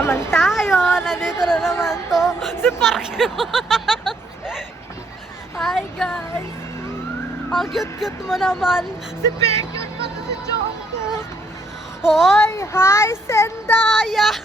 naman tayo. Nandito na naman to. Si Park. Hi guys. Ang cute-cute mo naman. Si Pekyon pa to si Jungkook. Hoy! Hi, Zendaya!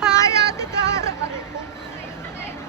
Hi, Ate Cara!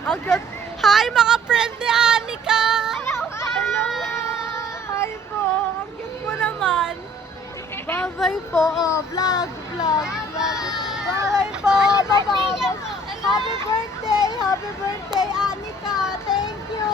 Ang cute. Hi, mga friend ni Anika! Hello! Hi po! Ang cute mo naman. Bye-bye po. Oh, vlog. Bye-bye po. Bye-bye. Happy birthday, Anika. Thank you.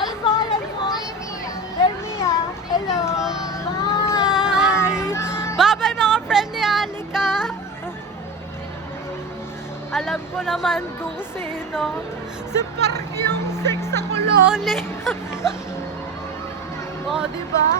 Ang pangalan mo? Hermia. Hello. Bye. Bye-bye mga friend ni Anika. Alam ko naman kung sino. Si Park yung sex sa koloni. Oh, diba?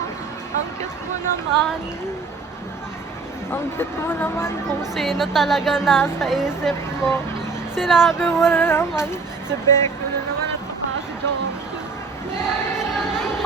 Ang cute mo naman. Ang cute mo naman kung sino talaga nasa isip mo. Sinabi mo na naman, si Becky na naman at saka si Jong.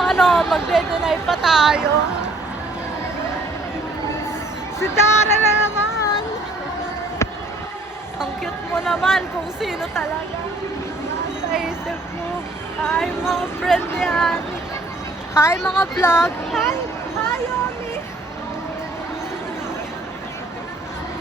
Ano, magde-deny pa tayo. Si Dara na naman. Ang cute mo naman kung sino talaga nasa isip mo. Hi, mga friend yan. Hi, mga vlog. Hi, Yomi.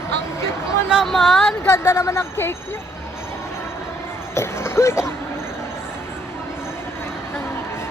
Ang cute mo naman. Ganda naman ang cake niya.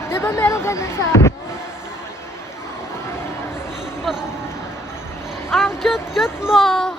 Di ba meron ganun sa ang cute mo.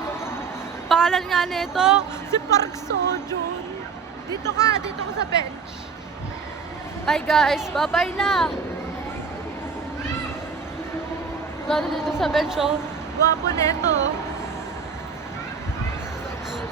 Pangalan nga nito, si Park Sojun. Dito ka sa bench. Hi guys, bye-bye na. Gano'n dito sa bench, oh. Gwapo nito.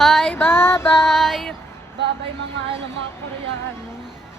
Hi, bye-bye. Bye-bye mga Koreano.